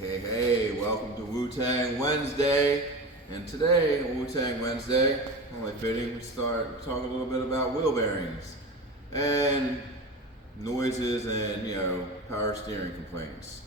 Hey, welcome to Wutang Wednesday. And today, on Wutang Wednesday, only fitting, we start talking a little bit about wheel bearings and noises and, power steering complaints.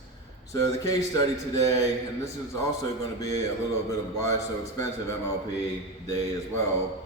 So the case study today, and this is also going to be a little bit of why it's so expensive MLP day as well,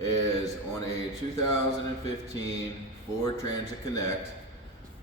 is on a 2015 Ford Transit Connect.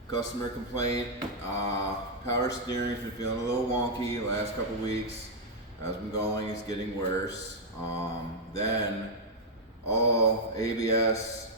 Customer complaint, power steering's been feeling a little wonky the last couple weeks. As been going, it's getting worse. Then all ABS,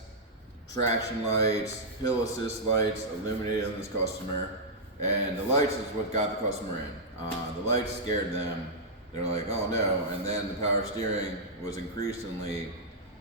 traction lights, hill assist lights illuminated on this customer, and the lights is what got the customer in. The lights scared them. They're like, oh no, and then the power steering was increasingly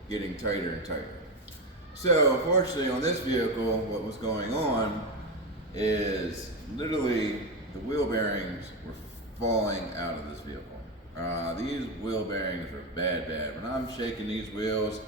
getting tighter and tighter. So unfortunately on this vehicle, what was going on is literally the wheel bearings were falling out of this vehicle. These wheel bearings are bad. When I'm shaking these wheels,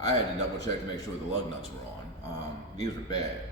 I had to double check to make sure the lug nuts were on. These were bad.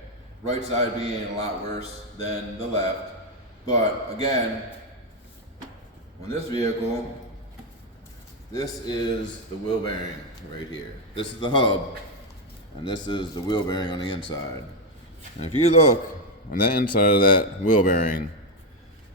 Right side being a lot worse than the left. But again, on this vehicle, this is the wheel bearing right here. This is the hub, and this is the wheel bearing on the inside. And if you look on the inside of that wheel bearing,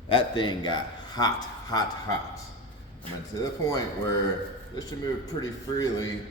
that thing got hot. I mean, to the point where this should move pretty freely,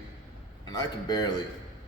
and I can barely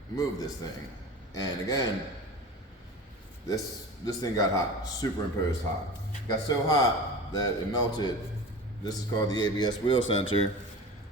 move this thing. And again, this thing got hot, superimposed hot. It got so hot that it melted. This is called the ABS wheel sensor.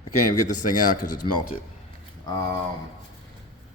I can't even get this thing out because it's melted.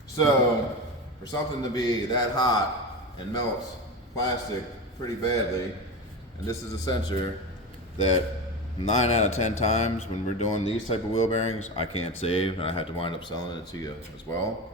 So for something to be that hot and melt plastic pretty badly, and this is a sensor that 9 out of 10 times when we're doing these type of wheel bearings, I can't save, and I had to wind up selling it to you as well.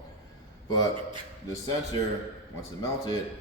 But this sensor, once it melted,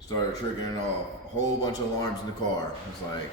started triggering a whole bunch of alarms in the car. It's like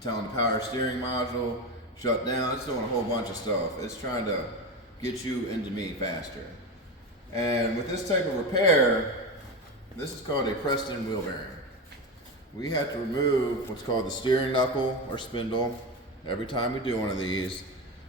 telling the power steering module, shut down. It's doing a whole bunch of stuff. It's trying to get you into me faster. And with this type of repair, this is called a pressed-in wheel bearing. We have to remove what's called the steering knuckle or spindle. Every time we do one of these,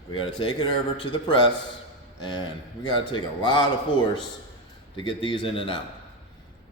we got to take it over to the press, and we got to take a lot of force to get these in and out.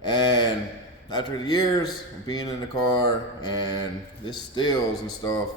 And after the years of being in the car and this steels and stuff,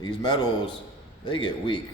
these metals, they get weak.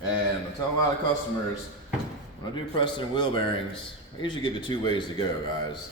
And I tell a lot of customers, when I do pressed-in wheel bearings, I usually give you 2 ways to go, guys.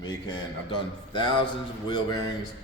I've done thousands of wheel bearings,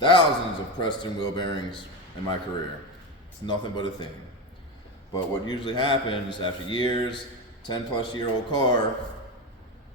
thousands of pressed-in wheel bearings in my career. It's nothing but a thing. But what usually happens after years, 10-plus-year-old car,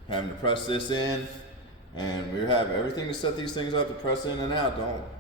having to press this in, and we have everything to set these things up to press in and out.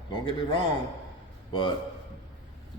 Don't get me wrong, but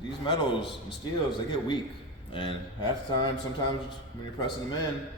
these metals and steels, they get weak. And half the time, sometimes when you're pressing them in,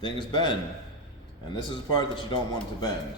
things bend. And this is the part that you don't want to bend.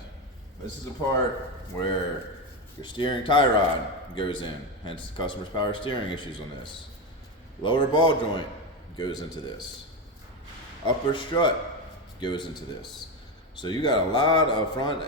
This is the part where your steering tie rod goes in, hence the customer's power steering issues on this. Lower ball joint goes into this. Upper strut goes into this. So you got a lot of front,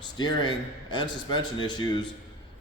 steering and suspension issues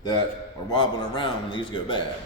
that are wobbling around when these go bad.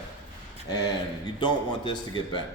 And you don't want this to get bent.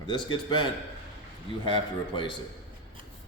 If this gets bent, you have to replace it.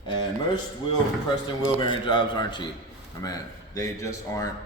And most pressed-in wheel bearing jobs aren't cheap. I mean, they just aren't.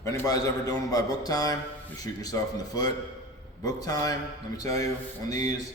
If anybody's ever doing them by book time, you shoot yourself in the foot. Book time, let me tell you, on these,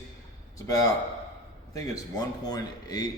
it's about, I think it's 1.8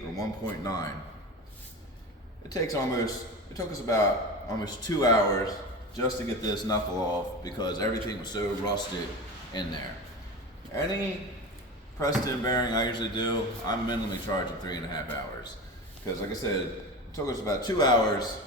or 1.9. It took us about almost 2 hours just to get this knuckle off because everything was so rusted in there. Any pressed-in bearing I usually do, I'm minimally charging 3.5 hours. Because like I said, it took us about 2 hours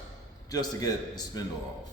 just to get the spindle off.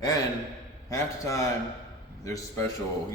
And half the time, there's special,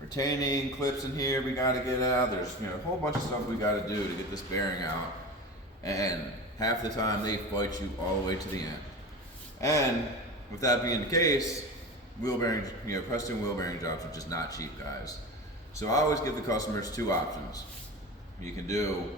retaining clips in here we gotta get out. There's, a whole bunch of stuff we gotta do to get this bearing out. And half the time, they fight you all the way to the end. And with that being the case, wheel bearing, pressed-in wheel bearing jobs are just not cheap, guys. So I always give the customers 2 options. You can do,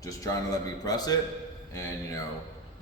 just trying to let me press it and,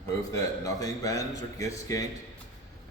hope that nothing bends or gets kinked.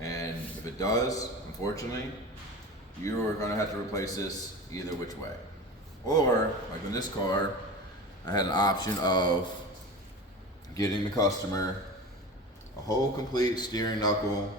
And if it does, unfortunately, you're gonna have to replace this either which way. Or, like in this car, I had an option of getting the customer a whole complete steering knuckle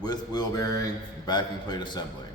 with wheel bearing and backing plate assembly.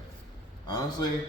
Honestly,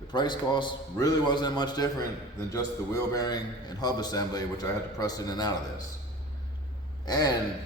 the price cost really wasn't much different than just the wheel bearing and hub assembly, which I had to press in and out of this. And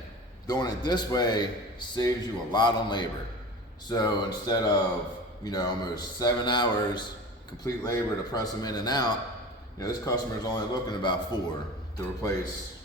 doing it this way saves you a lot on labor. So instead of, almost 7 hours complete labor to press them in and out, this customer is only looking about 4 to replace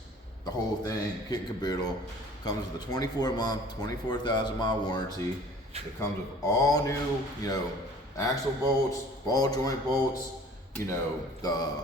the whole thing, kit and caboodle. Comes with a 24-month, 24,000-mile warranty. It comes with all new, axle bolts, ball joint bolts, the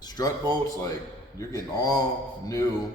strut bolts. Like, you're getting all new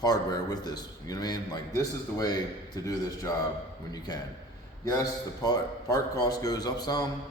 hardware with this. You know what I mean? Like, this is the way to do this job when you can. Yes, the part cost goes up some,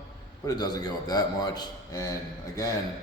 but it doesn't go up that much. And again,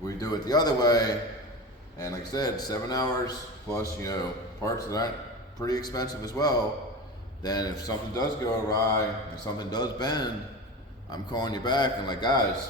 we do it the other way. And like I said, 7 hours plus, parts that aren't pretty expensive as well. Then if something does go awry and something does bend, I'm calling you back and like, guys,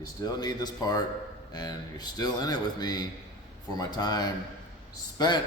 you still need this part and you're still in it with me for my time spent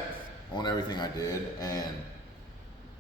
on everything I did. And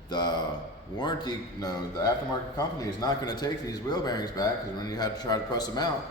the warranty, the aftermarket company is not going to take these wheel bearings back, because when you had to try to press them out,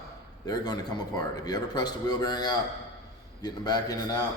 they're going to come apart. If you ever press the wheel bearing out, getting them back in and out,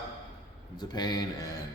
it's a pain, and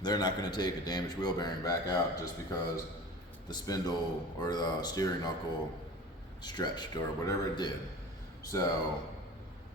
they're not going to take a damaged wheel bearing back out just because the spindle or the steering knuckle stretched or whatever it did. So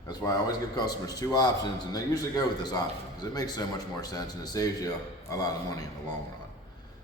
that's why I always give customers 2 options, and they usually go with this option because it makes so much more sense and it saves you a lot of money in the long run.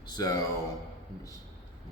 So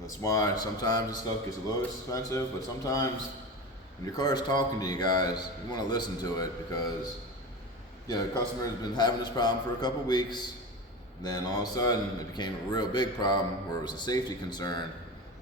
that's why sometimes this stuff gets a little expensive, but sometimes when your car is talking to you guys, you want to listen to it, because the customer has been having this problem for a couple weeks. Then all of a sudden it became a real big problem where it was a safety concern.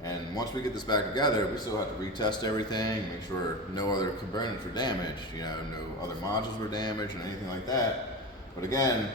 And once we get this back together, we still have to retest everything, make sure no other components were damaged, no other modules were damaged or anything like that. But again,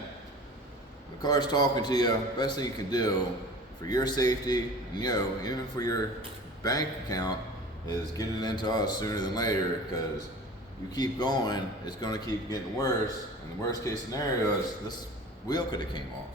the car's talking to you, best thing you can do for your safety and even for your bank account is get it into us sooner than later, because you keep going, it's going to keep getting worse. And the worst case scenario is this wheel could have came off.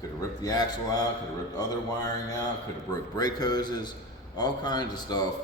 Could have ripped the axle out, could have ripped other wiring out, could have broke brake hoses, all kinds of stuff,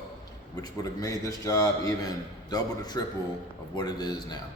which would have made this job even double to triple of what it is now.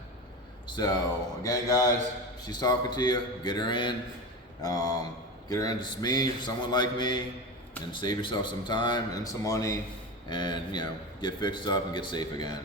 So again, guys, she's talking to you, get her in. Get her into me, someone like me, and save yourself some time and some money, and get fixed up and get safe again.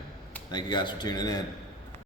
Thank you guys for tuning in.